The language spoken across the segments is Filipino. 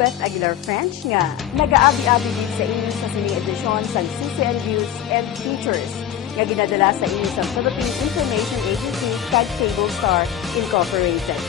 Beth Aguilar French nga nag-aabi-abi din sa inyo sa sining edisyon sa CCN News and Features nga ginadala sa inyo sa Philippine Information Agency kag Cable Star Incorporated.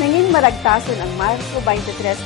Nanging maragtason ang Marso 23-27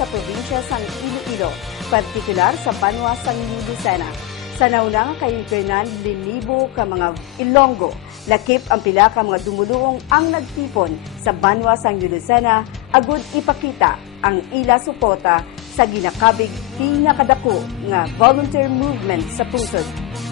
sa probinsya sang Iloilo, partikular sa Banwa sang Lucena. Sa nauna kay Fernand Lilibo ka mga Ilonggo, lakip ang pila ka mga dumuluong ang nagtipon sa Banwa sang Lucena agud ipakita ang ila suporta sa ginakabig pinakadako nga volunteer movement sa pusod,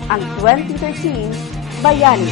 ang 2013 Bayani.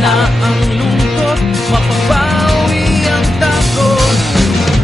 Na ang lungkot, mapapawi ang takot,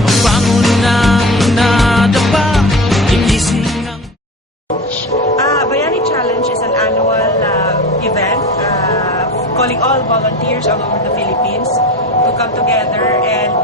mabangon ng nadapa, igising ang... Bayani Challenge is an annual event calling all volunteers all over the Philippines to come together and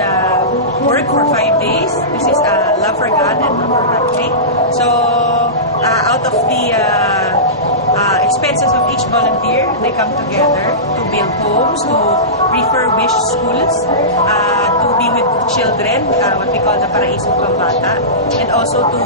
work for 5 days. This is Love for God and Love for Country. So, out of the expenses of each volunteer, they come together to build homes, to refurbish schools, to be with children, what we call the Paraiso Pambata, and also to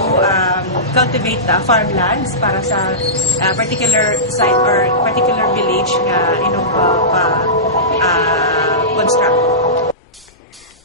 cultivate farmlands para sa particular site or particular village na construct.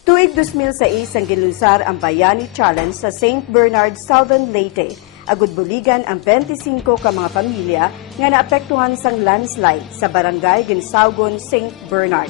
Tuig 2006 ang gilunsar ang Bayani Challenge sa St. Bernard, Southern Leyte. Agud buligan ang 25 ka mga pamilya nga naapektuhan sang landslide sa barangay Ginsaugon, St. Bernard.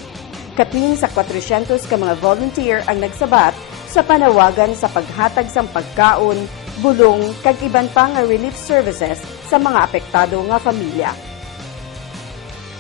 Kapin sa 400 ka mga volunteer ang nagsabat sa panawagan sa paghatag sang pagkaon, bulong, kag iban pa nga relief services sa mga apektado nga pamilya.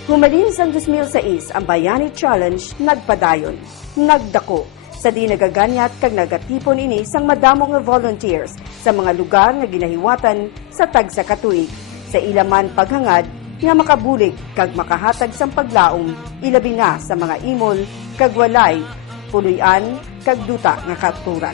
Humalin sang 2006 ang Bayani Challenge nagpadayon, nagdako, sa di nagaganyat kag nagatipon ini sang madamo nga volunteers sa mga lugar nga ginahiwatan sa tagsa katuig sa ilaman paghangad nga makabulig kag makahatag sang paglaom ilabi na sa mga imol kag walay puluyan kag duta nga katuran.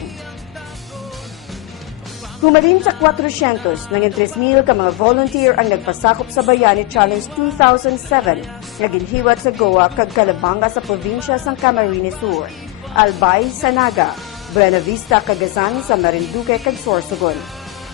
Humalin sa 400 nanging 3,000 ka mga volunteer ang nagpasakop sa Bayani Challenge 2007 nga ginhiwat sa Goa kag Calabanga sa probinsya sang Camarines Sur, Albay sa Naga, Buena Vista, Cagasan sa Marinduque kag Sorsogon.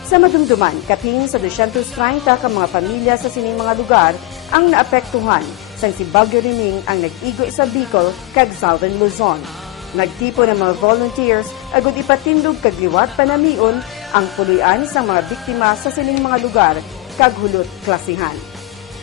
Sa madumduman, kaping sa 230 ka mga pamilya sa sining mga lugar ang naapektuhan sang si Bagyo Riming ang nag-igo sa Bicol kag Southern Luzon. Nagtipo ng mga volunteers agud ipatindog kag liwat panamion ang puluyan sa mga biktima sa sining mga lugar kag hulot klasihan.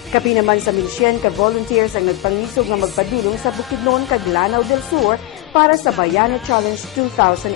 Kapi naman sa 1,000 ka volunteers ang nagpangisog nga magpadulong sa Bukidnon kag Lanao del Sur para sa Bayani Challenge 2008.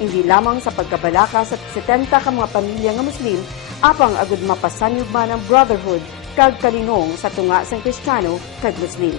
Hindi lamang sa pagkabalaka sa 70 ka mga pamilya nga Muslim, apang agud mapasanyog man ang brotherhood kag kalinong sa tunga sang Kristiyano kag Muslim.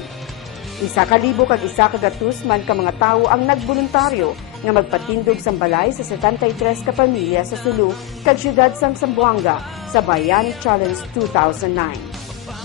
1,000 kag 100 man ka mga tawo ang nagboluntaryo nga magpatindog sang balay sa 73 ka pamilya sa Sulu kag siyudad sang Zamboanga sa Bayani Challenge 2009.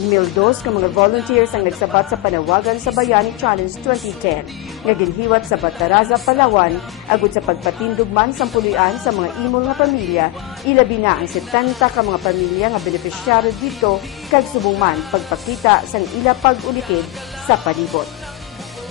1,200 ka mga volunteers ang nagsabat sa panawagan sa Bayani Challenge 2010 nga ginhiwat sa Bataraza, Palawan agud sa pagpatindog man sa puluyan sa mga imol nga pamilya, ilabi na ang 70 ka mga pamilya nga benepisyaryo dito kag subong man pagpakita sang ila pag-ulikid sa palibot.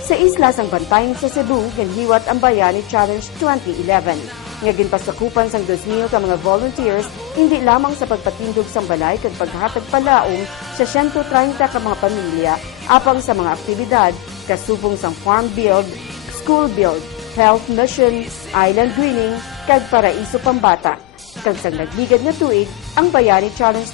Sa isla sang Bantayan sa Cebu, ginhiwat ang Bayani Challenge 2011 nga ginpasakupan sang 2,000 ka mga volunteers hindi lamang sa pagpatindog sang balay kag paghatag palaong sa 130 ka mga pamilya apang sa mga aktibidad kasubong sang farm build, school build, health mission, island greening kag Paraiso Pambata. Kag sang nagligad nga tuig ang Bayani Challenge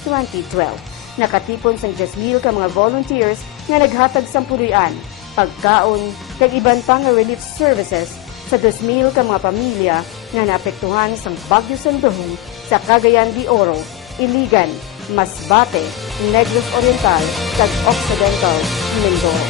2012. Nakatipon sang 10,000 ka mga volunteers nga naghatag sang puluyan, pagkaon kag iban pa nga relief services sa 2,000 ka mga pamilya nga naapektuhan sang Bagyo Sandohong sa Cagayan de Oro, Iligan, Masbate, Negros Oriental, kag Occidental, Mindoro.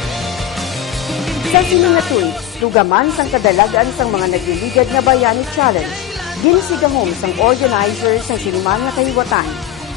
Sa siningatuy, tugaman sang kadalagan sang mga nagliligad nga Bayani Challenge, ginsigahom sang organizers sang sinuman nga kahiwatan,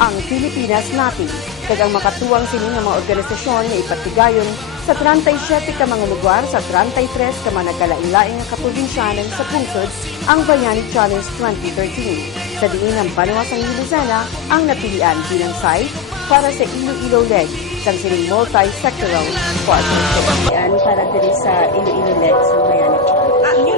ang Pilipinas Natin, kag ang makatuwang sining nga mga organisasyon nga ipatigayon sa 37 ka mga lugar sa 33 ka mga nagkalain-laing nga kaprobinsyanan sa pungsod ang Bayani Challenge 2013. Sa diin ang Banwa sang Lucena ang napilian bilang site para sa Iloilo Leg sang sining multi-sectoral partnership. Yan para diri sa Iloilo Leg sa Bayani Challenge. New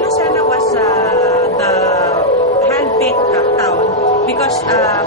Lucena was the big town because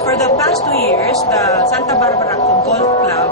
for the past 2 years, the Santa Barbara Golf Club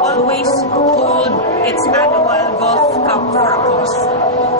always hold its annual golf cup for a cause.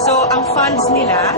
So, ang funds nila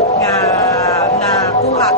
na kuha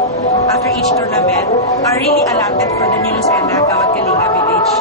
after each tournament are really allotted for the New Lucena Gawad Kalinga Village.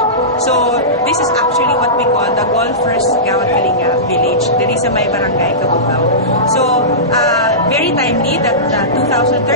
So, this is actually what we call the Golfers Gawad Kalinga Village. There is a may barangay Kabugao. So, very timely that 2013,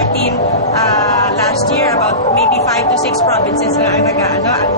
last year, about maybe 5 to 6 provinces na ang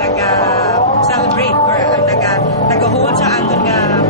nag-celebrate or ang nag-hold sa andun nga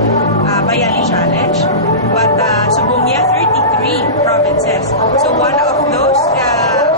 Bayani Challenge. But Subongya, 33 provinces. So one of those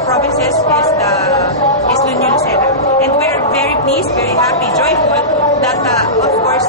provinces is the New Lucena. And we're very pleased, very happy, joyful that of course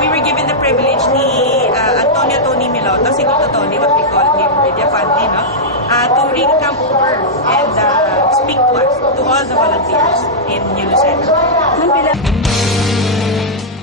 we were given the privilege ni Antonio Tony Milota, si Tito Tony, what we call him, Lydia Fandi, no? To really come over and speak to us, to all the volunteers in New Lucena.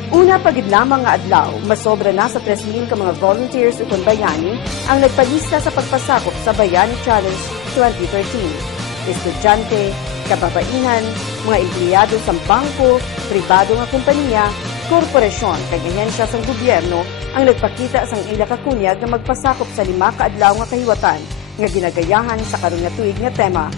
Una pagid lamang nga adlaw, masobra na sa 3,000 ka mga volunteers ukon bayani ang nagpalista sa pagpasakop sa Bayani Challenge 2013. Estudyante, kababaihan, mga empleyado sa bangko, pribado nga kompanya, korporasyon kag ahensya sa gobyerno ang nagpakita sang ila kakunyag nga magpasakop sa 5 ka adlaw nga kahiwatan nga ginagayahan sa karon nga tuig nga tema,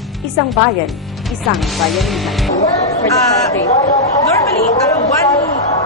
isang bayan, isang bayanihan. Normally, one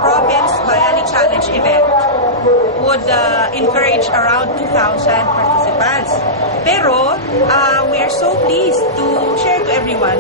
province Bayani Challenge event would encourage around 2,000 participants. Pero we are so pleased to share to everyone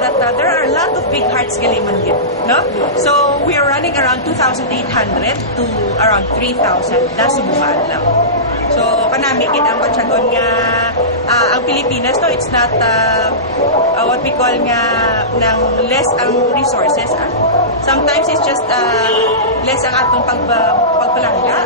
that there are a lot of big hearts galiman here, no? So we are running around 2,800 to around 3,000 na subukan lang. So panamigin ang batsagon nga ang Pilipinas, no, it's not what we call nga ng less ang resources. Sometimes it's just less ang atong pagpalangga.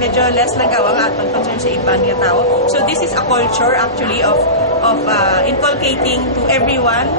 Medyo less lang gawa ang atong concern sa ibang nga tao. So this is a culture actually of inculcating to everyone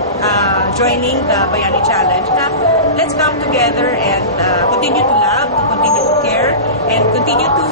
joining the Bayani Challenge na let's come together and continue to love, to continue to care, and continue to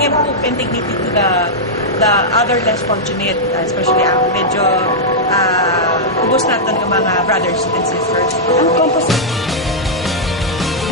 give hope and dignity to the other less fortunate, especially ang medyo ubos natin ng mga brothers and sisters. Ang composite.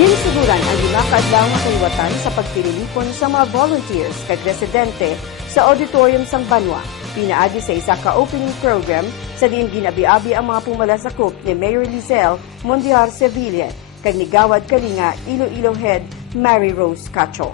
Ginsiguran ang 5 ka adlaw nga kahiwatan sa pagpililipon sa mga volunteers kag residente sa auditorium sang Banwa. Pinaagi sa isa ka opening program sa diin ginabi-abi ang mga pumalasakop ni Mayor Lizelle Mondiar Sevilla kag ni Gawad Kalinga Iloilo Head Mary Rose Cacho.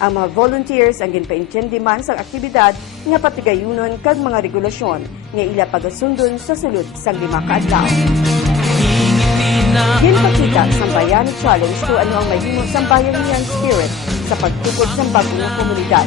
Ang mga volunteers ang ginpaintindi man sa aktibidad nga patigayunon kag mga regulasyon nga ila pagasundon sa sulod sang 5 ka adlaw. Ginpakita sa Bayani Challenge kung ano ang mahimong sambayanihan spirit sa pagtukod sa bagong komunidad,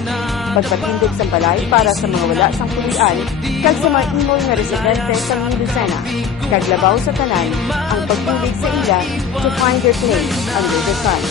pagpatindog sa balay para sa mga wala sang pulian, kag sa mga imol nga residente sa New Lucena, kag labaw sa tanan ang pagtulig sa ila to find their place under the sun.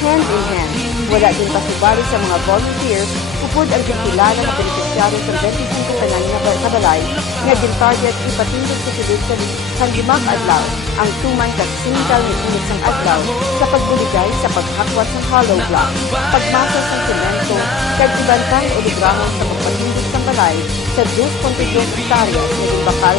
Hand in hand, wala din pasubali sa mga volunteers upod ang kilala na beneficiaryo sa 25 tanan nga kabalay nga gintarget ipatindog sa sulod sa 5 ka adlaw ang tuman kag sintal ni init sang adlaw sa pagbuligay sa paghakwat ng hollow block, pagmasa sa semento, kag ibantang o librahon sa magpatindog sa balay sa 2.2 hektarya na gimbakal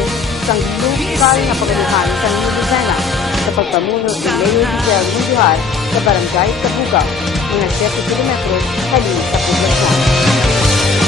sang lokal na pagaluhan sa New Lucena sa pagpamuno ni Mayor Lizelle Mondiar sa Barangay Kabugao, mga 7 kilometros halin sa poblasyon.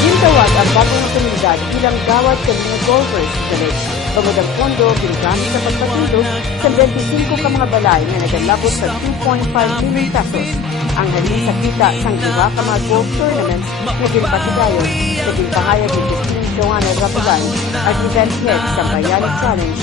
Gintawag ang bagong komunidad bilang Gawad Kalinga Golfers Village. Bangod ang pondo, ginagamit sa pagpatulog sa 25 ka mga balay na nagalabot sa 2.5 million pesos. Ang halin sa kita sang 2 ka mga golf tournaments na ginpatigayon sa ginpahayag ni Christine Joanna Rapulan at event head sa Bayani Challenge,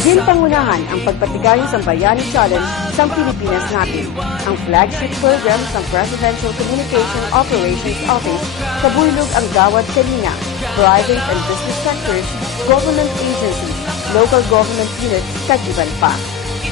Ginpangunahan ang pagpatigayon sa Bayani Challenge sa Pilipinas natin, ang flagship program sa Presidential Communication Operations Office sa Buylog ang Gawad Kalinga, private and business sectors, government agencies, local government units, kag iban pa.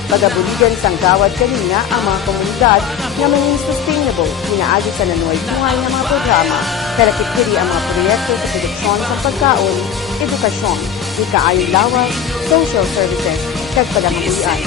Pagabuligan sang Gawad Kalinga ang mga komunidad na maging sustainable, pinaagi sa nanuay buhay ng mga programa, kalakit-kiri ang mga proyekto sa produksyon sa pagkaon, edukasyon, ikaayong lawas, social services, kag palangabulian.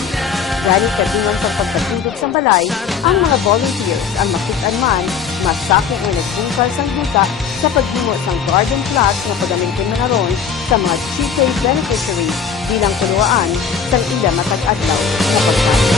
Gani kadungan sa pagpatulog sa balay, ang mga volunteers ang makitaan man, masakit na nagbungkal sang duta sa sa paghimo sang garden plots nga pagamiton man aron sa mga GK beneficiaries bilang turuan sang ila matag adlaw nga pagkain.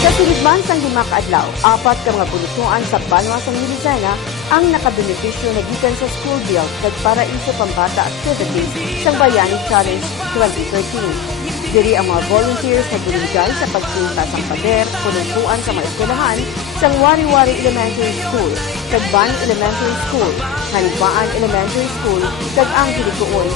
Sa silidman sang 5 ka adlaw, 4 ka mga bulutuan sa Banwa sang Milicena ang nakabenepisyo na gikan sa school bill kag Paraiso Pambata activities sang Bayani Challenge 2013. Diri ang mga volunteers na gulunggay sa pagpunta sa pader, pulutuan sa mga eskwelahan sang Wari-Wari Elementary School, Tagban Elementary School, Hanibaan Elementary School, kag ang Hilikuon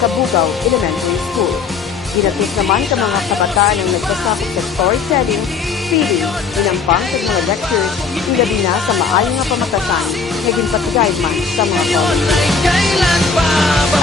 Kabugaw Elementary School. Ginatus naman ka mga kabataan ang nagpasakop sa storytelling, feeding, inampang sa mga lectures, ilabi na sa maayong nga pamatasan, naging patigay man sa mga volunteers. Kailan pa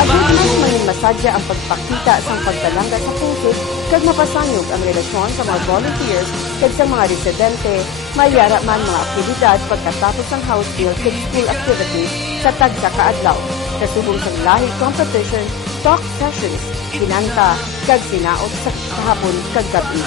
Agudnos mangin masadya ang pagpakita sa pagtalangga sa pusod kag mapasanyog ang relasyon sa mga volunteers kag sa mga residente, mayara man mga aktibidad pagkatapos ng house bill kag school activities sa tagsa kaadlaw. Kasubong sa lahi competition, talk sessions, kinanta, kag sinaot sa kahapon kag gabi.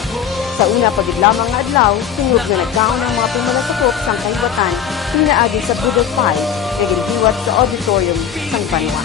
Sa una pagid lamang nga adlaw, tungod na nagkaon ang mga pumalasakop sang kahibatan, pinaagi sa Budol 5, kag hiwat sa auditorium sang Banwa.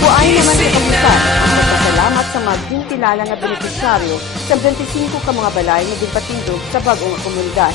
Buay naman sa kapitan ang magpasalamat sa mga gintilala nga benepisyaryo sa 25 ka mga balay na ginpatindog sa bagong komunidad.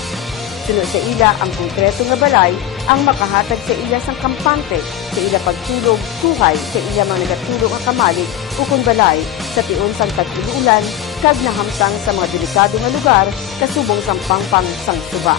Sunod sa ila ang konkreto nga balay ang makahatag sa ila sang kampante sa ila pagtulog, tuhay sa ila mga nagatulog ang kamalig ukon balay sa tiun sang tagtululan kag nahamsang sa mga delikado nga lugar kasubong sang pangpang sang suba.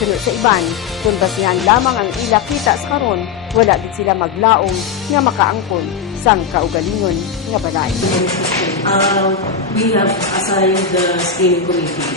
Sunod sa iban, kung basihan lamang ang ila kita sa karon, wala din sila maglaong nga makaangkon sang kaugalingon nga balay. We have assigned the screening committee.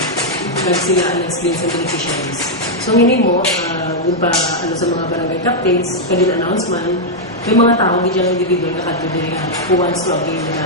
Nag sila ang explain sa beneficiaries. So, hindi mo, sa mga barangay captains, pwede announcement, may mga tao, hindi dyan ang individual na kanto din nga, who wants to avail na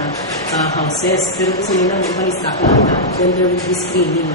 houses. Pero kung sila lang, palista ko lang na, then there will be screening.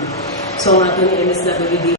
So, ang ato ni MSWD,